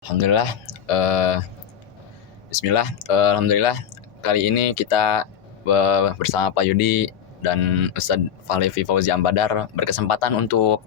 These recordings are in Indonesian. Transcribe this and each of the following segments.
Alhamdulillah, eh, Bismillah, Alhamdulillah kali ini kita bersama Pak Yudi dan Ustadz Fahlevi Fauzi Ambadar berkesempatan untuk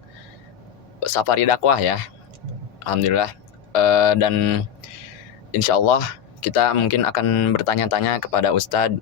safari dakwah ya. Alhamdulillah, dan insya Allah kita mungkin akan bertanya-tanya kepada Ustadz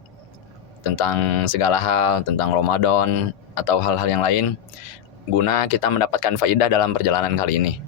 tentang segala hal, tentang Ramadan atau hal-hal yang lain, guna kita mendapatkan faidah dalam perjalanan kali ini.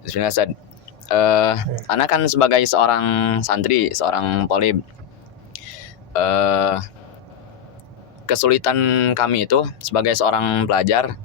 Bismillah Ustadz. Ana kan sebagai seorang santri, seorang polib, kesulitan kami itu sebagai seorang pelajar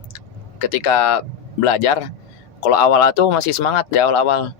ketika belajar, kalau awal tuh masih semangat di awal-awal,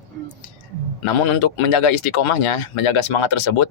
namun untuk menjaga istiqomahnya, menjaga semangat tersebut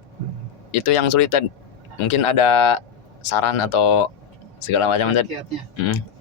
itu yang sulit. Mungkin ada saran atau segala macam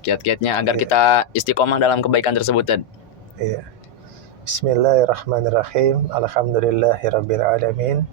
kiat-kiatnya agar kita istiqomah dalam kebaikan tersebut. Iya. Bismillahirrahmanirrahim. Alhamdulillahirabbil alamin.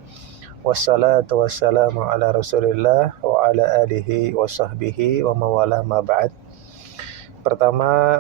Wassalatu wassalamu ala Rasulillah wa ala alihi wa sahbihi wa mawala ma ba'd. Pertama,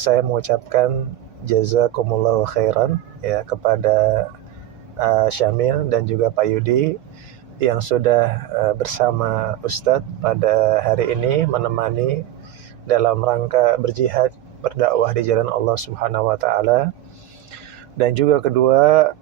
saya mengucapkan jazakumullahu khairan ya kepada Syamil dan juga Pak Yudi yang sudah bersama Ustadz pada hari ini menemani dalam rangka berjihad, berdakwah di jalan Allah Subhanahu wa taala. Dan juga kedua,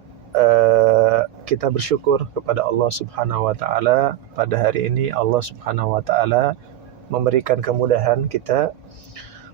kita bersyukur kepada Allah Subhanahu wa taala pada hari ini Allah Subhanahu wa taala memberikan kemudahan kita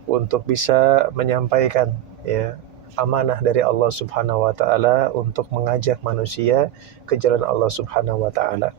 untuk bisa menyampaikan ya amanah dari Allah Subhanahu wa taala untuk mengajak manusia ke jalan Allah Subhanahu wa taala.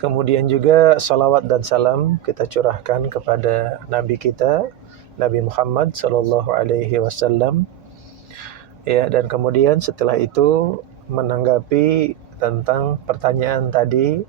Kemudian juga salawat dan salam kita curahkan kepada Nabi kita, Nabi Muhammad sallallahu alaihi wasallam. Ya, dan kemudian setelah itu menanggapi tentang pertanyaan tadi,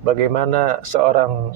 bagaimana seorang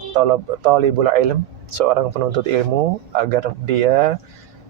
talibul ilm, seorang penuntut ilmu agar dia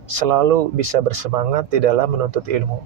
selalu bisa bersemangat di dalam menuntut ilmu.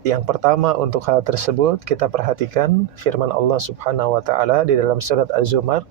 Yang pertama untuk hal tersebut kita perhatikan firman Allah Subhanahu wa taala di dalam surat Az-Zumar.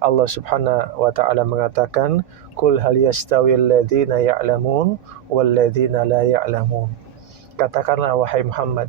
Allah Subhanahu wa taala mengatakan, "Qul hal yastawil ladzina ya'lamun wal ladzina la ya'lamun." Katakanlah wahai Muhammad,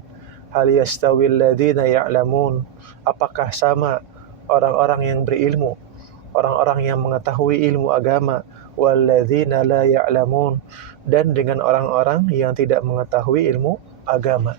hal yastawil ladzina ya'lamun, apakah sama orang-orang yang berilmu, orang-orang yang mengetahui ilmu agama, wal ladzina la ya'lamun, dan dengan orang-orang yang tidak mengetahui ilmu agama.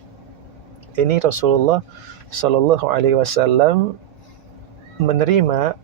Ini Rasulullah sallallahu alaihi wasallam menerima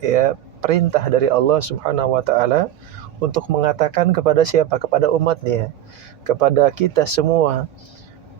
ya perintah dari Allah Subhanahu wa taala untuk mengatakan kepada siapa? Kepada umatnya, kepada kita semua.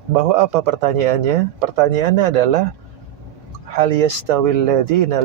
Bahwa apa pertanyaannya? Pertanyaannya adalah hal yastawil ladzina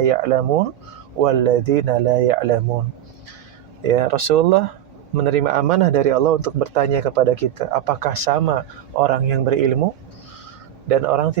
ya'lamun wal ladzina la ya'lamun. Ya, Rasulullah menerima amanah dari Allah untuk bertanya kepada kita, apakah sama orang yang berilmu dan orang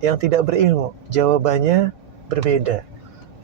yang tidak berilmu? Jawabannya berbeda,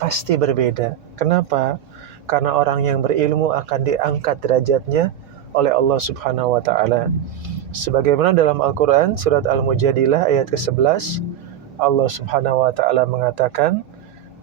pasti berbeda. Kenapa? Karena orang yang berilmu akan diangkat derajatnya oleh Allah Subhanahu wa taala. Sebagaimana dalam Al-Qur'an surat Al-Mujadilah ayat ke-11, Allah Subhanahu wa taala mengatakan,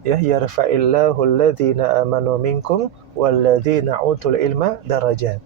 ya yarfa'illahu alladhina amanu minkum walladzina utul ilma darajat.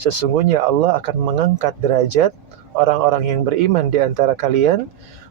Sesungguhnya Allah akan mengangkat derajat orang-orang yang beriman di antara kalian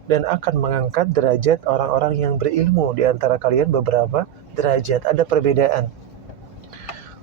dan akan mengangkat derajat orang-orang yang berilmu di antara kalian beberapa derajat. Ada perbedaan.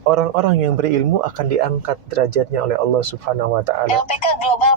Orang-orang yang berilmu akan diangkat derajatnya oleh Allah Subhanahu wa taala.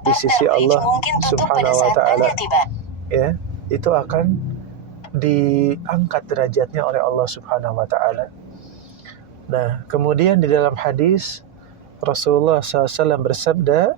Di sisi Allah Subhanahu wa taala, ya, itu akan diangkat derajatnya oleh Allah Subhanahu wa taala. Nah, kemudian di dalam hadis Rasulullah SAW bersabda,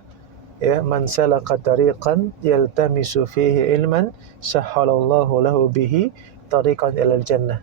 ya, man salaka tariqan yaltamisu fihi ilman sahhalallahu lahu bihi tariqan ilal jannah.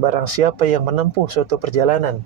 Barang siapa yang menempuh suatu perjalanan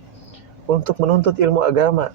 untuk menuntut ilmu agama,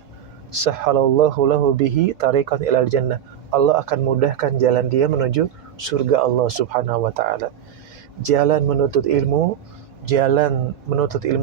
sahhalallahu lahu bihi tariqan ilal jannah, Allah akan mudahkan jalan dia menuju surga Allah Subhanahu wa taala. Jalan menuntut ilmu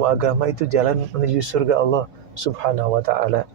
agama itu jalan menuju surga Allah Subhanahu wa taala.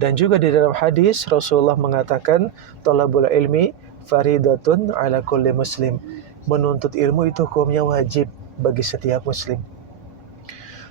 Dan juga di dalam hadis Rasulullah mengatakan, talabul ilmi faridatun ala kulli muslim. Menuntut ilmu itu hukumnya wajib bagi setiap muslim.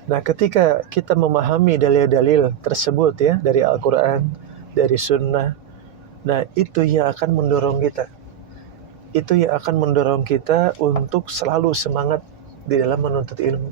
Nah, ketika kita memahami dalil-dalil tersebut ya dari Al-Quran, dari Sunnah, nah itu yang akan mendorong kita. Itu yang akan mendorong kita untuk selalu semangat di dalam menuntut ilmu.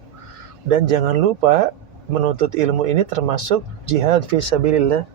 Dan jangan lupa menuntut ilmu ini termasuk jihad fi sabilillah.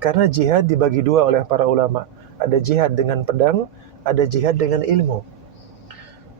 Karena jihad dibagi dua oleh para ulama. Ada jihad dengan pedang, ada jihad dengan ilmu.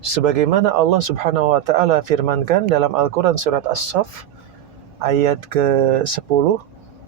Sebagaimana Allah Subhanahu wa taala firmankan dalam Al-Qur'an surat As-Saff ayat ke-10,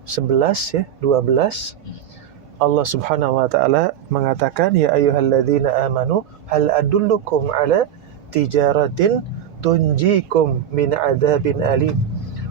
11 ya, 12. Allah Subhanahu wa taala mengatakan, ya ayyuhalladzina amanu hal adullukum ala tijaratin tunjikum min adzabin alim.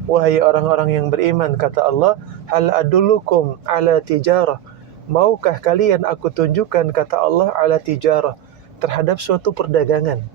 Wahai orang-orang yang beriman, kata Allah, hal adullukum ala tijarah. Maukah kalian aku tunjukkan, kata Allah, ala tijarah, terhadap suatu perdagangan.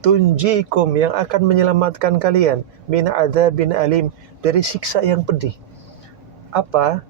Tunjikum, yang akan menyelamatkan kalian, min adzabin alim, dari siksa yang pedih. Apa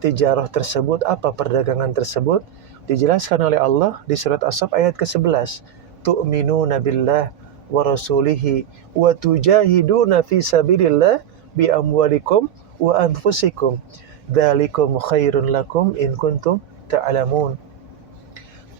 tijarah tersebut, apa perdagangan tersebut? Dijelaskan oleh Allah di surat As-Saff ayat ke-11. Tu'minuna billah wa rasulihi wa tujahiduna fi sabilillah bi amwalikum wa anfusikum. Dzalikum khairun lakum in kuntum ta'lamun.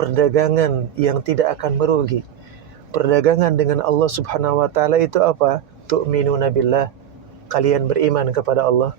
Perdagangan yang tidak akan merugi. Perdagangan dengan Allah Subhanahu wa taala itu apa? Tu'minuna billah, kalian beriman kepada Allah,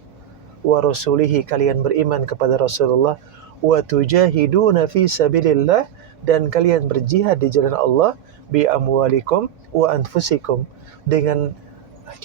wa rasulihi, kalian beriman kepada Rasulullah, wa tujahiduna fi sabilillah, dan kalian berjihad di jalan Allah, bi amwalikum wa anfusikum, dengan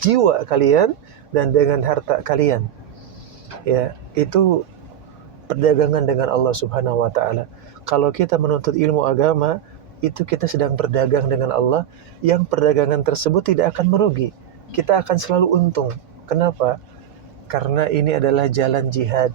jiwa kalian dan dengan harta kalian. Ya, itu perdagangan dengan Allah Subhanahu wa taala. Kalau kita menuntut ilmu agama, itu kita sedang berdagang dengan Allah, yang perdagangan tersebut tidak akan merugi. Kita akan selalu untung. Kenapa? Karena ini adalah jalan jihad,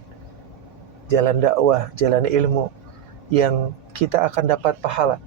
jalan dakwah, jalan ilmu, yang kita akan dapat pahala.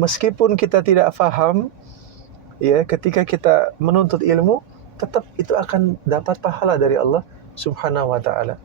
Meskipun kita tidak faham, ya, ketika kita menuntut ilmu, tetap itu akan dapat pahala dari Allah Subhanahu wa taala.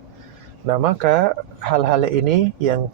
Nah, maka hal-hal ini yang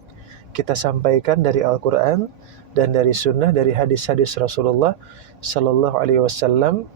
kita sampaikan dari Al-Qur'an dan dari sunnah, dari hadis-hadis Rasulullah sallallahu alaihi wasallam,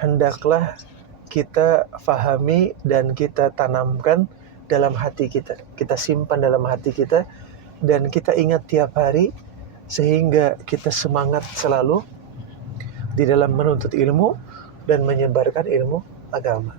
hendaklah kita fahami dan kita tanamkan dalam hati kita. Kita simpan dalam hati kita dan kita ingat tiap hari, sehingga kita semangat selalu di dalam menuntut ilmu dan menyebarkan ilmu agama.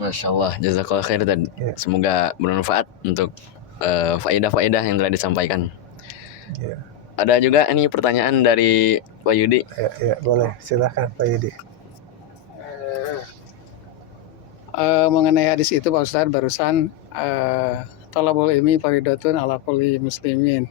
Masya Allah, jazakallah khair, dan Ya. semoga bermanfaat untuk faedah-faedah yang telah disampaikan. Ya, Ada juga ini pertanyaan dari Pak Yudi. ya, boleh, silakan Pak Yudi. Mengenai hadis itu Pak Ustadz barusan, talabul ilmi faridatun ala kulli muslimin.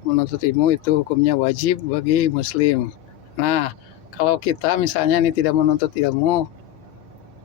Menuntut ilmu itu hukumnya wajib bagi muslim. Nah, kalau kita misalnya ini tidak menuntut ilmu,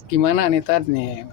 gimana nih Tad nih?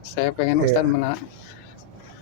Saya pengen Ustadz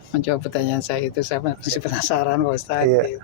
menjawab pertanyaan saya itu. Saya masih penasaran Pak Ustadz. Iya.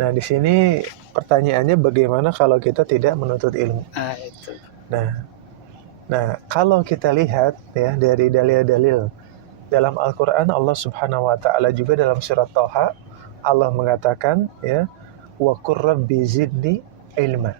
Nah, di sini pertanyaannya bagaimana kalau kita tidak menuntut ilmu? Nah, itu. Nah, kalau kita lihat ya dari dalil-dalil dalam Al-Qur'an, Allah Subhanahu wa taala juga dalam surat Thaha, Allah mengatakan ya, wa qur rabbi zidni ilma.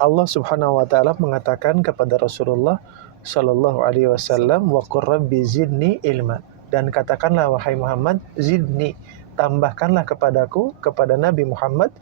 Allah Subhanahu wa taala mengatakan kepada Rasulullah sallallahu alaihi wasallam, wa qur rabbi zidni ilma, dan katakanlah wahai Muhammad, zidni, tambahkanlah kepadaku, kepada Nabi Muhammad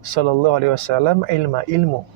sallallahu alaihi wasallam, ilmu.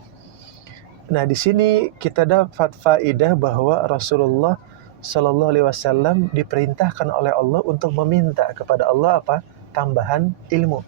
Nah, di sini kita dapat faedah bahwa Rasulullah sallallahu alaihi wasallam diperintahkan oleh Allah untuk meminta kepada Allah apa? Tambahan ilmu.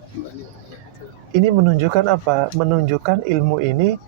Ini menunjukkan apa? Menunjukkan ilmu ini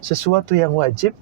sesuatu yang wajib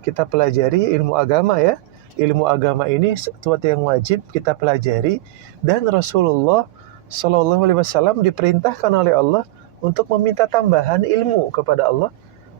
kita pelajari, ilmu agama ya. Ilmu agama ini sesuatu yang wajib kita pelajari, dan Rasulullah sallallahu alaihi wasallam diperintahkan oleh Allah untuk meminta tambahan ilmu kepada Allah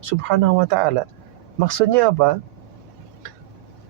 Subhanahu wa taala. Maksudnya apa?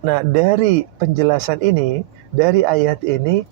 Nah, dari penjelasan ini, dari ayat ini,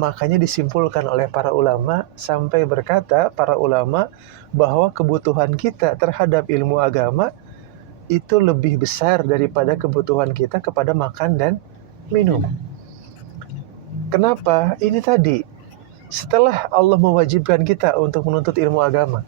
makanya disimpulkan oleh para ulama, sampai berkata para ulama bahwa kebutuhan kita terhadap ilmu agama itu lebih besar daripada kebutuhan kita kepada makan dan minum. Kenapa? Ini tadi, setelah Allah mewajibkan kita untuk menuntut ilmu agama,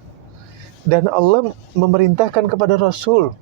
Dan Allah memerintahkan kepada Rasul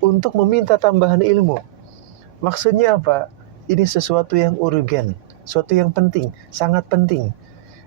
untuk meminta tambahan ilmu. Maksudnya apa? Ini sesuatu yang urgen, sesuatu yang penting, sangat penting.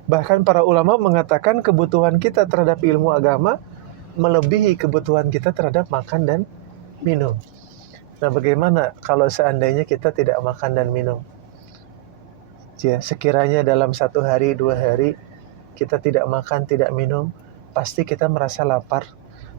Bahkan para ulama mengatakan kebutuhan kita terhadap ilmu agama melebihi kebutuhan kita terhadap makan dan minum. Nah, bagaimana kalau seandainya kita tidak makan dan minum? Ya, sekiranya dalam 1 hari, 2 hari kita tidak makan, tidak minum, pasti kita merasa lapar,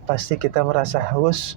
pasti kita merasa haus.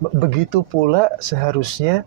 Begitu pula seharusnya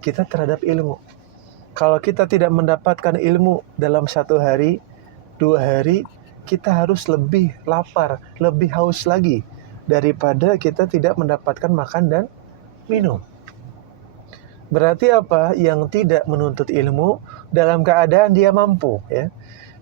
kita terhadap ilmu. Kalau kita tidak mendapatkan ilmu dalam 1 hari, 2 hari, kita harus lebih lapar, lebih haus lagi daripada kita tidak mendapatkan makan dan minum. Berarti apa? Yang tidak menuntut ilmu dalam keadaan dia mampu, ya.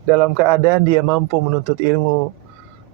Dalam keadaan dia mampu menuntut ilmu,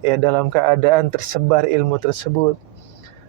ya, dalam keadaan tersebar ilmu tersebut,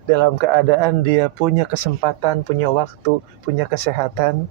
dalam keadaan dia punya kesempatan, punya waktu, punya kesehatan,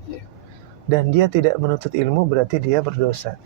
dan dia tidak menuntut ilmu, berarti dia berdosa.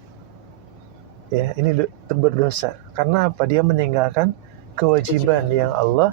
Ya, ini berdosa. Karena apa? Dia meninggalkan kewajiban yang Allah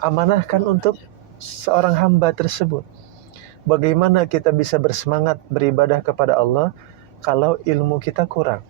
amanahkan untuk seorang hamba tersebut. Bagaimana kita bisa bersemangat beribadah kepada Allah kalau ilmu kita kurang?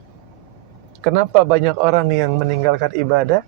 Kenapa banyak orang yang meninggalkan ibadah?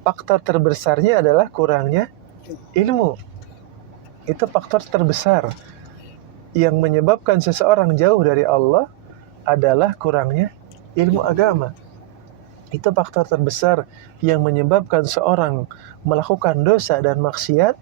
Faktor terbesarnya adalah kurangnya ilmu. Itu faktor terbesar yang menyebabkan seseorang jauh dari Allah adalah kurangnya ilmu agama. Itu faktor terbesar yang menyebabkan seorang melakukan dosa dan maksiat,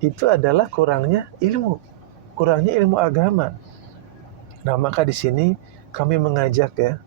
itu adalah kurangnya ilmu agama. Nah, maka di sini kami mengajak ya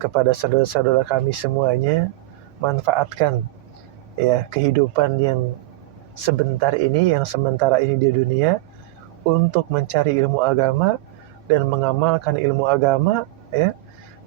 kepada saudara-saudara kami semuanya, manfaatkan ya kehidupan yang sementara ini di dunia untuk mencari ilmu agama dan mengamalkan ilmu agama, ya,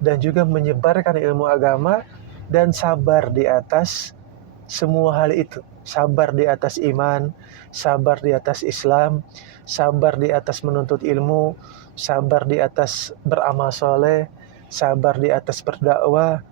dan juga menyebarkan ilmu agama dan sabar di atas semua hal itu. Sabar di atas iman, sabar di atas Islam, sabar di atas menuntut ilmu, sabar di atas beramal soleh, sabar di atas berdakwah,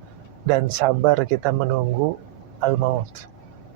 dan sabar kita menunggu al-maut,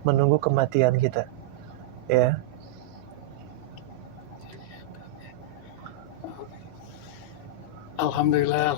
menunggu kematian kita. Ya. Alhamdulillah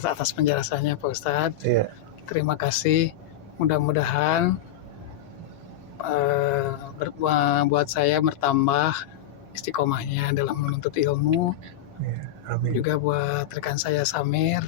atas penjelasannya Pak Ustadz. Iya. Terima kasih. Mudah-mudahan buat saya bertambah istiqomahnya dalam menuntut ilmu. Ya, amin. Juga buat rekan saya Samir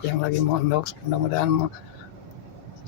yang lagi mondok, mudah-mudahan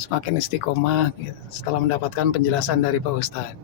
semakin istiqomah gitu, setelah mendapatkan penjelasan dari Pak Ustadz.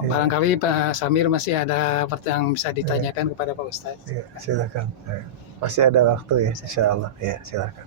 Ya. Barangkali Pak Samir masih ada yang bisa ditanyakan kepada Pak Ustadz. Ya, silakan. Ya. Masih ada waktu ya, insya Allah. Ya, silakan.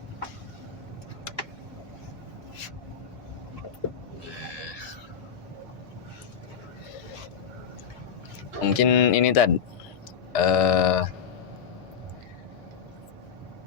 Mungkin ini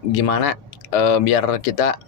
gimana biar kita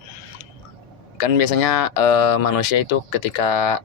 kan biasanya manusia itu ketika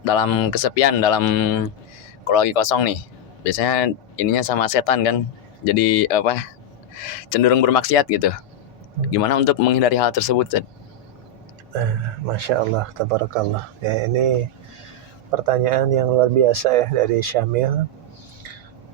dalam kesepian, kalau lagi kosong nih, biasanya ininya sama setan kan, jadi cenderung bermaksiat gitu. Gimana untuk menghindari hal tersebut, Masya Allah, tabarakallah. Ya, ini pertanyaan yang luar biasa ya dari Syamil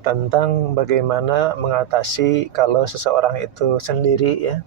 tentang bagaimana mengatasi kalau seseorang itu sendiri ya,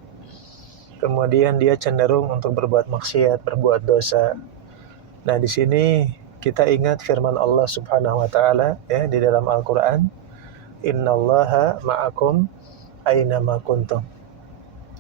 kemudian dia cenderung untuk berbuat maksiat, berbuat dosa. Nah, di sini kita ingat firman Allah Subhanahu wa taala ya di dalam Al-Qur'an, "Innallaha ma'akum aina ma kuntum."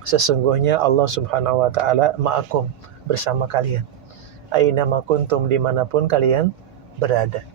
Sesungguhnya Allah Subhanahu wa taala ma'akum, bersama kalian. Aina ma kuntum, dimanapun kalian berada.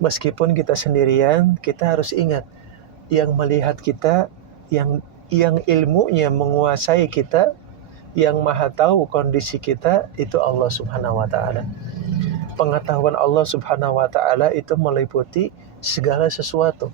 Meskipun kita sendirian, kita harus ingat yang melihat kita, yang ilmunya menguasai kita, yang maha tahu kondisi kita, itu Allah Subhanahu wa taala. Pengetahuan Allah Subhanahu wa taala itu meliputi segala sesuatu.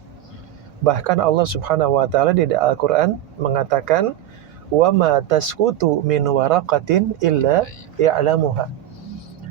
Bahkan Allah Subhanahu wa taala di Al-Qur'an mengatakan, "Wa ma tasqutu min waraqatin illa ya'lamuha."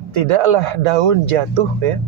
Tidaklah daun jatuh ya,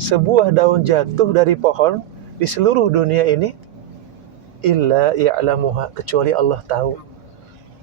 sebuah daun jatuh dari pohon di seluruh dunia ini illa ya'lamuha, kecuali Allah tahu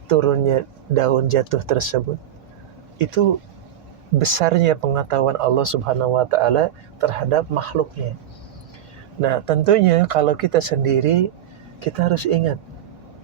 turunnya daun jatuh tersebut. Itu besarnya pengetahuan Allah Subhanahu wa taala terhadap makhluknya. Nah, tentunya kalau kita sendiri, kita harus ingat,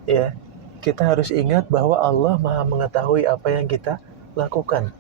ya, kita harus ingat bahwa Allah Maha mengetahui apa yang kita lakukan,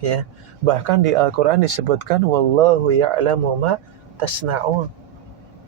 ya. Bahkan di Al-Qur'an disebutkan wallahu ya'lamu ma tasna'un,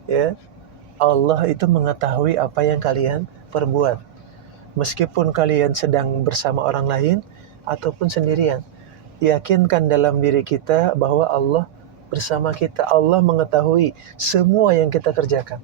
ya. Allah itu mengetahui apa yang kalian perbuat, meskipun kalian sedang bersama orang lain ataupun sendirian. Yakinkan dalam diri kita bahwa Allah bersama kita. Allah mengetahui semua yang kita kerjakan.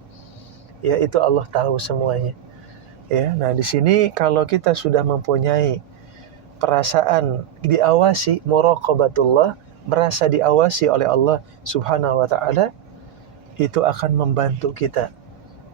Ya, itu Allah tahu semuanya. Ya, nah di sini kalau kita sudah mempunyai perasaan diawasi, muraqabatullah, merasa diawasi oleh Allah Subhanahu wa taala, itu akan membantu kita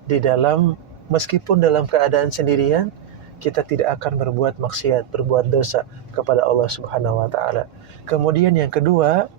di dalam, meskipun dalam keadaan sendirian, kita tidak akan berbuat maksiat, berbuat dosa kepada Allah Subhanahu wa taala. Kemudian yang kedua,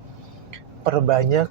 perbanyak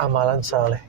amalan saleh.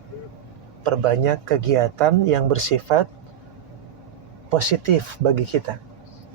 Perbanyak kegiatan yang bersifat positif bagi kita.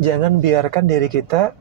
Jangan biarkan diri kita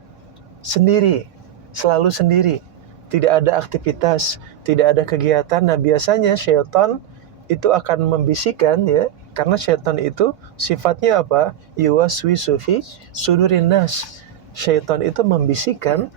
sendiri, selalu sendiri. Tidak ada aktivitas, tidak ada kegiatan. Nah, biasanya syaitan itu akan membisikkan, ya, karena syaitan itu sifatnya apa? Yuwaswisu fi sudurin nas. Syaitan itu membisikkan,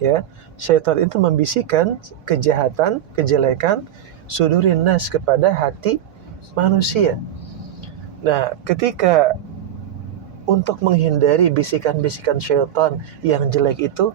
ya. Syaitan itu membisikkan kejahatan, kejelekan sudurin nas kepada hati manusia. Nah, ketika untuk menghindari bisikan-bisikan syaitan yang jelek itu,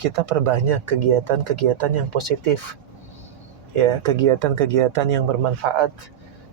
kita perbanyak kegiatan-kegiatan yang positif. Ya, kegiatan-kegiatan yang bermanfaat.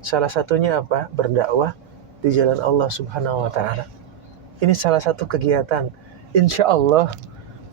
Salah satunya apa? Berdakwah di jalan Allah Subhanahu wa taala. Ini salah satu kegiatan. Insya Allah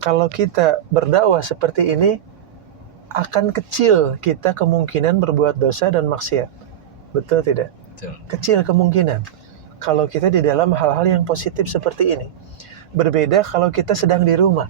kalau kita berdakwah seperti ini, akan kecil kita kemungkinan berbuat dosa dan maksiat. Betul tidak? Betul. Kecil kemungkinan kalau kita di dalam hal-hal yang positif seperti ini. Berbeda kalau kita sedang di rumah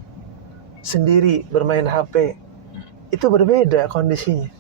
sendiri bermain HP. Itu berbeda kondisinya,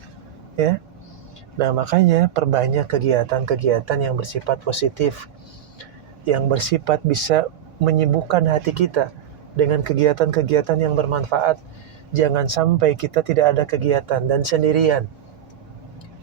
ya. Nah, makanya perbanyak kegiatan-kegiatan yang bersifat positif, yang bersifat bisa menyibukkan hati kita dengan kegiatan-kegiatan yang bermanfaat. Jangan sampai kita tidak ada kegiatan dan sendirian.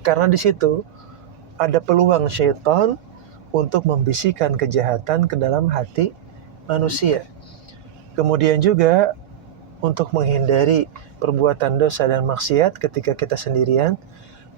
Karena di situ ada peluang syaitan untuk membisikkan kejahatan ke dalam hati manusia. Kemudian juga untuk menghindari perbuatan dosa dan maksiat ketika kita sendirian,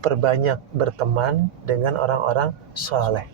perbanyak berteman dengan orang-orang saleh.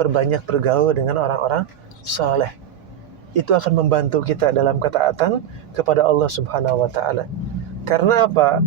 Perbanyak bergaul dengan orang-orang saleh. Itu akan membantu kita dalam ketaatan kepada Allah Subhanahu wa taala. Karena apa?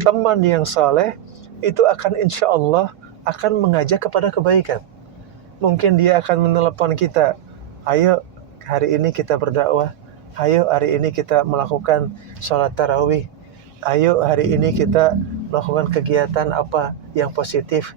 Teman yang saleh itu akan insya Allah akan mengajak kepada kebaikan. Mungkin dia akan menelepon kita, ayo hari ini kita berdakwah, ayo hari ini kita melakukan sholat tarawih, ayo hari ini kita melakukan kegiatan apa yang positif.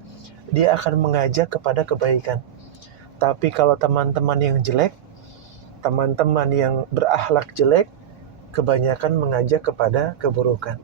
Dia akan mengajak kepada kebaikan. Tapi kalau teman-teman yang jelek, teman-teman yang berakhlak jelek, kebanyakan mengajak kepada keburukan.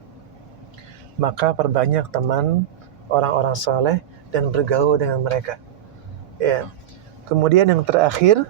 Maka perbanyak teman orang-orang saleh dan bergaul dengan mereka. Ya. Kemudian yang terakhir,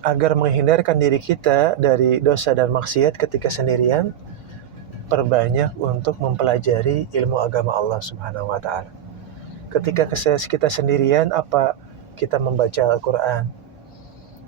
agar menghindarkan diri kita dari dosa dan maksiat ketika sendirian, perbanyak untuk mempelajari ilmu agama Allah Subhanahu wa taala. Ketika kita sendirian, apa? Kita membaca Al-Qur'an.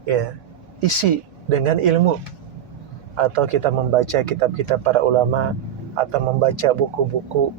Ya, isi dengan ilmu, atau kita membaca kitab-kitab para ulama, atau membaca buku-buku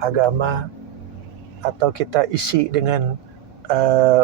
agama, atau kita isi dengan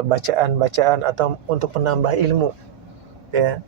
bacaan-bacaan atau untuk menambah ilmu, ya.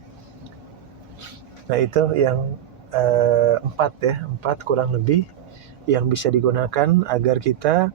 Nah, itu yang empat kurang lebih yang bisa digunakan agar kita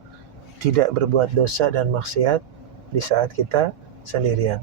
tidak berbuat dosa dan maksiat di saat kita sendirian.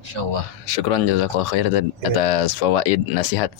Insyaallah. Syukran jazakallahu khair atas fawaid nasihat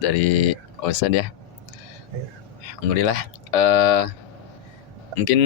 dari Ustaz, ya. Ya. Alhamdulillah. Mungkin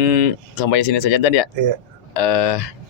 sampai sini saja tadi, ya. Iya.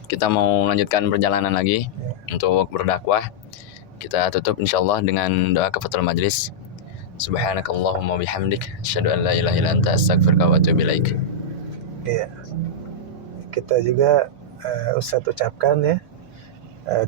Kita mau lanjutkan perjalanan lagi untuk berdakwah. Kita tutup insyaallah dengan doa kafatul majlis. Subhanakallahumma bihamdik, asyhadu an la ilaha illa anta, astaghfiruka wa atubu ilaik. Iya. Kita juga Ustadz ucapkan, ya,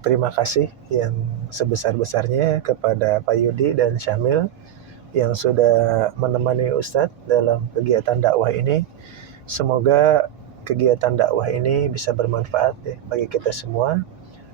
terima kasih yang sebesar-besarnya kepada Pak Yudi dan Syamil yang sudah menemani Ustadz dalam kegiatan dakwah ini. Semoga kegiatan dakwah ini bisa bermanfaat ya, bagi kita semua.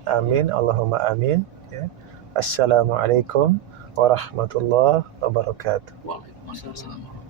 Amin, Allahumma amin. Ya. Assalamualaikum warahmatullahi wabarakatuh. Waalaikumsalam.